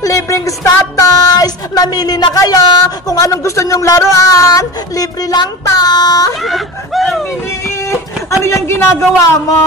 Libreng stop toys! Mamili na kayo kung anong gusto nyong laruan. Libre lang ta. Emily, ano yung ginagawa mo?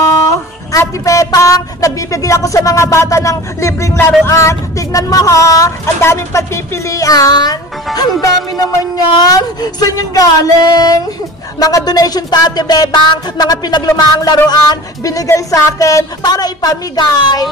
Ate Pepang, nagbibigay ako sa mga bata ng libreng laruan. Tignan mo ha, ang daming pagpipilian. Ang dami naman yan. Saan yung galing? Mga donation ta, Ate Bebang, mga pinaglumaang laruan, binigay sa akin para ipamigay.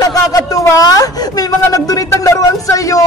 Nakakatuwa, may mga nag-donate ng laruan sa'yo.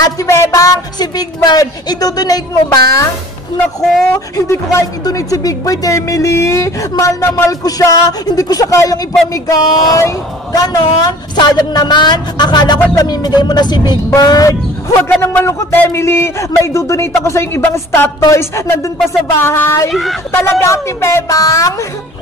Ate Bebang, si Big Bird, idodonate mo ba? Naku, hindi ko kayang i-donate si Big Bird, Emily. Mahal na mahal ko siya, hindi ko siya kayang ipamigay. Ganon, sayang naman, akala ko pamimigay mo na si Big Bird. Huwag ka nang malungkot, Emily. May idodonate ako sa yung ibang stop toys, nandun pa sa bahay. Talaga, Ate Bebang?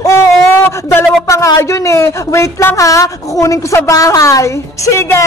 Oo, dalawa pa nga yun eh. Wait lang ha, kukunin ko sa bahay. Sige.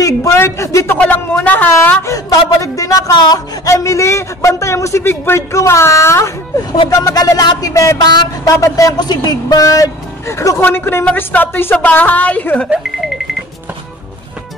Big Bird, dito ko lang muna ha. Babalik din ako. Emily, bantayan mo si Big Bird ko ha. Huwag kang mag-alala, Ate Bebang. Babantayan ko si Big Bird. Kukunin ko na yung mga stop toys sa bahay.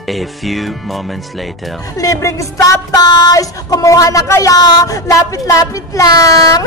A few moments later. Libreng stop toys! Kumuha na kayo! Lapit-lapit lang!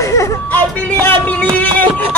Emily!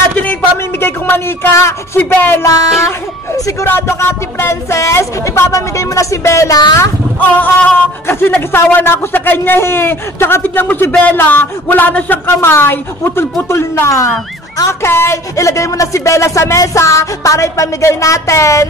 At yun yung pamimigay kong manika, si Bella! Sigurado ka, Ate Princess? Ipapamigay mo na si Bella? Oo! Kasi nagsawa na ako sa kanya eh! Tsaka tignan mo si Bella! Wala na siyang kamay! Putol-putol na! Okay, ilagay mo na si Bella sa mesa para ipamigay natin.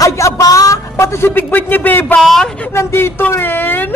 Ay, aba, pati si Big Bird ni Beba nandito rin.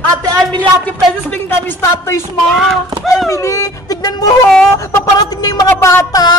Ate Emily, Ate Princess, bigyan kami stop toys mo. Emily, tignan mo ho, paparating niya yung mga bata.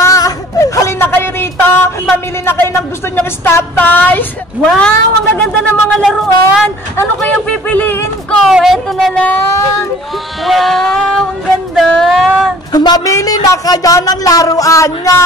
Halina kayo rito, mamili na kayo ng gusto niyong stop toys. Wow, ang gaganda ng mga laruan. Ano kayang pipiliin ko? Eto na lang. Wow, ang ganda. Mamili na kayo ng laruan niya.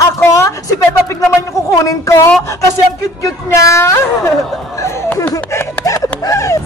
Ako, si Peppa Pig naman yung kukunin ko kasi ang cute-cute niya.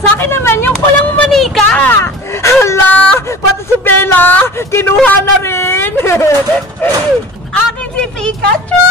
Sa akin naman yung kulang manika. Hala, pati si Bella, kinuha na rin. Akin si Pikachu.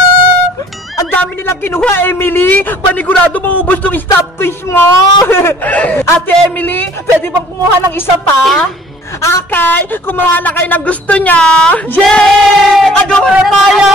Ang dami nilang kinuha, Emily. Panigurado maubos tong stop toys mo. Ate Emily, pwede bang kumuha ng isa pa? Okay, kumuha na kayo ng gusto niya. Yay! Agaw na tayo!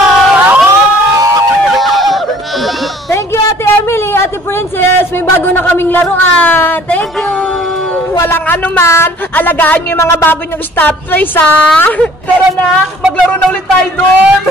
Thank you, Ate Emily, Ate Princess. May bago na kaming laruan. Thank you. Walang anuman. Alagaan niyo yung mga bago niyong stop toys, ha? Tara na, maglaro na ulit tayo doon.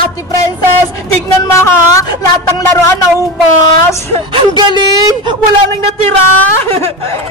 Ate Princess, tignan mo ha, lahat ng laruan naubos. Ang galing, wala nang natira.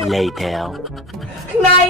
Later. Nay,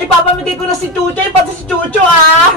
ipapamigay ko na si Chuchoy, pati si Chucho ah.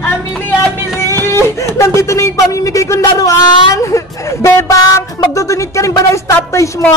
Emily, nandito na yung pamimigay kong laruan. Bebang, magdodonate ka rin ba ng stop toys mo?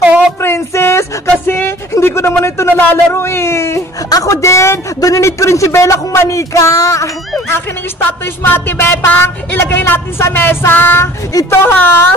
Oo, Princess, kasi hindi ko naman ito nalalaro eh. Ako din, donate ko rin si Bella kung manika. Akin ang stop toys mo, Ate Bebang. Ilagay natin sa mesa. Ito ha.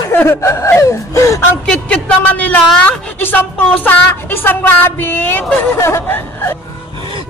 Ang cute-cute naman nila. Isang pusa, isang rabbit.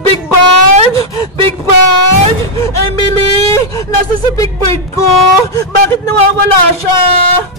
Big Bird! Big Bird! Emily! Nasa si Big Bird ko? Bakit nawawala siya?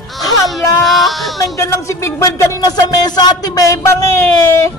Hala! Nandyan lang si Big Bird kanina sa mesa, Ate Bebang eh!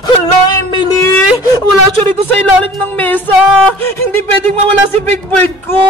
Hala, Emily! Wala siya rito sa ilalim ng mesa! Hindi pwedeng mawala si Big Bird ko!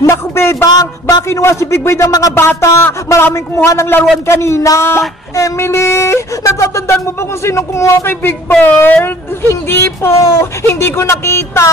Naku, Bebang! Baka kinuha si Big Bird ng mga bata? Maraming kumuha ng laruan kanina! Emily! Natatandaan mo ba kung sino kumuha kay Big Bird? Hindi po! Hindi ko nakita!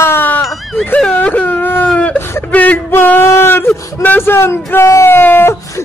Big Bird! Nasaan ka?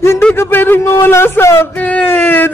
Hindi ka pwedeng mawala sa akin!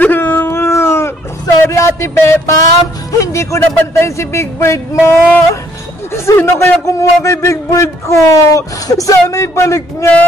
Sorry, Ate Peppa! Hindi ko nabantayan si Big Bird mo! Sino kaya kumuha kay Big Bird ko? Sana ibalik niya!